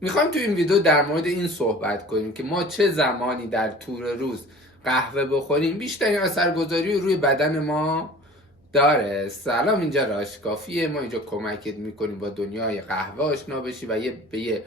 میخوایم تو این ویدیو در مورد این صحبت کنیم که ما چه زمانی در طول روز قهوه بخوریم بیشترین اثرگذاری روی بدن ما داره. سلام، اینجا راشکافیه. ما اینجا کمکت میکنیم با دنیای قهوه آشنا بشی و به یه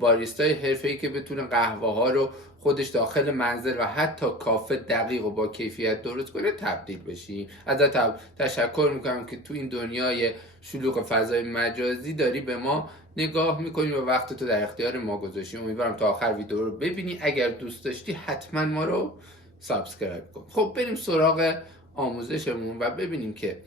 باریستای حرفه‌ای که بتونه قهوه ها رو خودش داخل منزل و حتی کافه دقیق و با کیفیت درست کنه تبدیل بشی. ازت تشکر میکنم که تو این دنیای شلوغ فضای مجازی داری به ما نگاه میکنی و وقت تو در اختیار ما گذاشتی. امیدوارم تا آخر ویدیو رو ببینی. اگر دوست داشتی حتما ما رو سابسکرایب کن. خب بریم سراغ آموزشمون و ببینیم که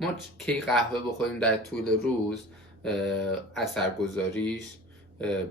ما کی قهوه بخوریم در طول روز اثرگذاریش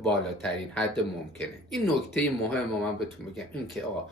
بالاترین حد ممکنه. این نکته مهم من بهتون بگم، این که آقا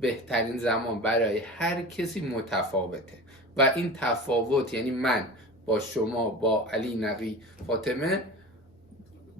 بهترین زمان برای هر کسی متفاوته و این تفاوت یعنی من با شما، با علی، نقی، فاطمه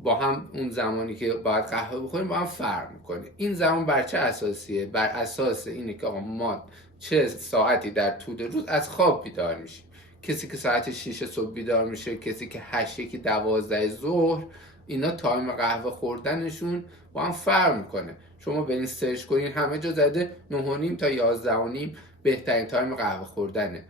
با هم اون زمانی که باید قهوه بخوریم با هم فرق میکنه. این زمان بر چه اساسیه؟ بر اساس اینه که آقا ما چه ساعتی در طول روز از خواب بیدار میشیم. کسی که ساعت 6 صبح بیدار میشه، کسی که 8، یکی 12 ظهر، اینا تایم قهوه خوردنشون با هم فرق میکنه. شما برین سرچ کنین همه جا زده 9:30 تا 11:30 بهترین تایم قهوه خوردنه.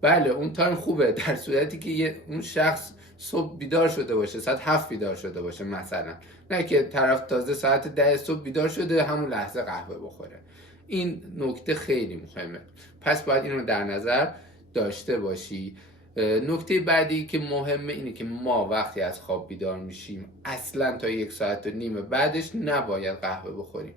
بله اون تایم خوبه در صورتی که اون شخص صبح بیدار شده باشه، ساعت 7 بیدار شده باشه مثلا، نه که طرف تازه ساعت 10 صبح بیدار شده همون لحظه قهوه بخوره. این نکته خیلی مهمه، پس باید اینو در نظر داشته باشی. نکته بعدی که مهمه اینه که ما وقتی از خواب بیدار میشیم اصلا تا 1.5 ساعت بعدش نباید قهوه بخوریم.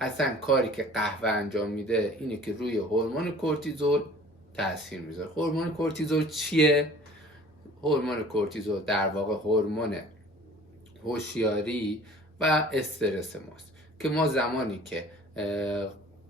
اصلا کاری که قهوه انجام میده اینه که روی هورمون کورتیزول تاثیر میذاره. هورمون کورتیزول چیه؟ هورمون کورتیزول در واقع هورمون هوشیاری و استرس ماست که ما زمانی که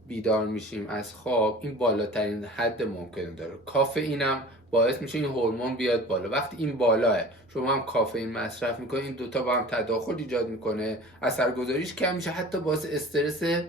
بیدار میشیم از خواب این بالاترین حد ممکن داره. کافئین هم باعث میشه این هورمون بیاد بالا. وقتی این بالاه شما هم کافئین مصرف میکنید، این دوتا با هم تداخل ایجاد میکنه، اثرگذاریش کم میشه، حتی باعث استرس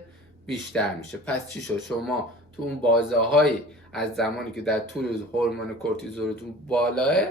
بیشتر میشه. پس چی شد؟ شما تو اون بازه‌های از زمانی که در طول روز هورمون کورتیزولتون بالاه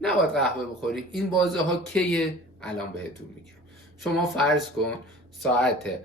نباید قهوه بخوری. این بازه ها کیه؟ الان بهتون میگم. شما فرض کن ساعت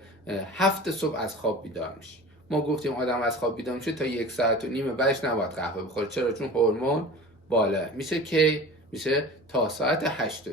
7 صبح از خواب بیدار میشی. ما گفتیم آدم از خواب بیدار میشه تا 1.5 ساعت بعدش نباید قهوه بخوره. چرا؟ چون هورمون بالاه. میشه کی؟ میشه تا ساعت 8:30.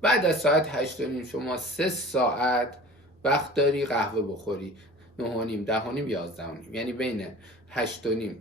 بعد از ساعت 8:30 شما 3 ساعت وقت داری قهوه بخوری. 9:30، 10:30، 11:30. یعنی بین 8:30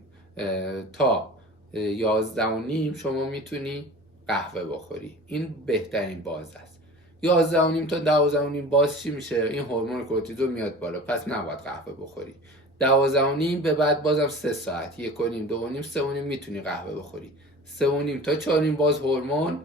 تا 11:30 شما میتونی قهوه بخوری. این بهترین باز است. 11:30 تا 12:30 باز چی میشه؟ این هورمون کورتیزول میاد بالا، پس نباید قهوه بخوری. 12:30 به بعد بازم 3 ساعت، 1:30، 2:30، 3:30 میتونی قهوه بخوری. 3:30 تا 4:30 باز هورمون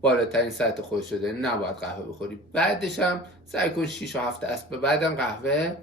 بالاترین سطح خود شده، نباید قهوه بخوری. بعدش هم سعی کن 6 و 7 است به بعدم قهوه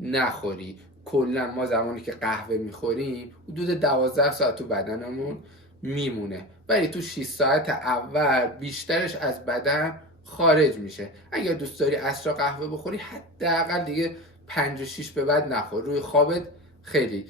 نخوری. کلا ما زمانی که قهوه میخوریم حدود 12 ساعت تو بدنمون میمونه، ولی تو 6 ساعت اول بیشترش از بدن خارج میشه. اگر دوست داری عصر قهوه بخوری حداقل دیگه 5 و 6 به بعد نخور، روی خوابت خیلی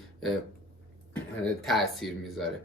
تأثیر میذاره.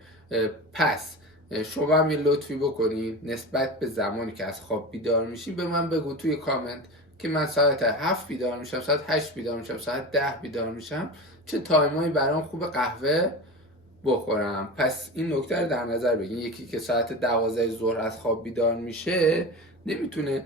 پس شما هم یه لطفی بکنین نسبت به زمانی که از خواب بیدار میشین به من بگو توی کامنت که من ساعت 7 بیدار میشم، ساعت 8 بیدار میشم، ساعت 10 بیدار میشم، چه تایمایی برام خوب قهوه بخورم. پس این نکته رو در نظر بگین. یکی که ساعت 12 ظهر از خواب بیدار میشه نمیتونه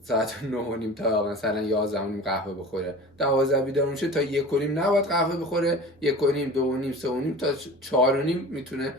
ساعت 9:30 تا مثلا 11:30 قهوه بخوره. 12 بیدار میشه تا 1:30 نباید قهوه بخوره. 1:30، 2:30، 3:30 تا 4:30 میتونه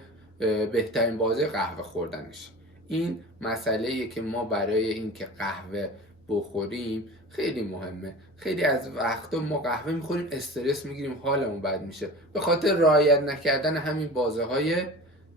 بهترین بازه قهوه خوردنش. این مسئله‌ایه که ما برای این که قهوه بخوریم خیلی مهمه. خیلی از وقتا ما قهوه میخوریم استرس میگیریم، حالمون بد میشه به خاطر رعایت نکردن همین بازه های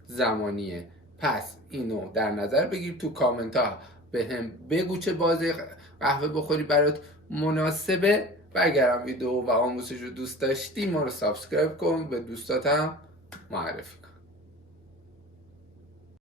زمانیه. پس اینو در نظر بگیر. تو کامنت ها به هم بگو چه بازه قهوه بخوری برات مناسبه و اگرم ویدیو و آموزش رو دوست داشتی ما رو سابسکرایب کن، به دوستاتم معرفی.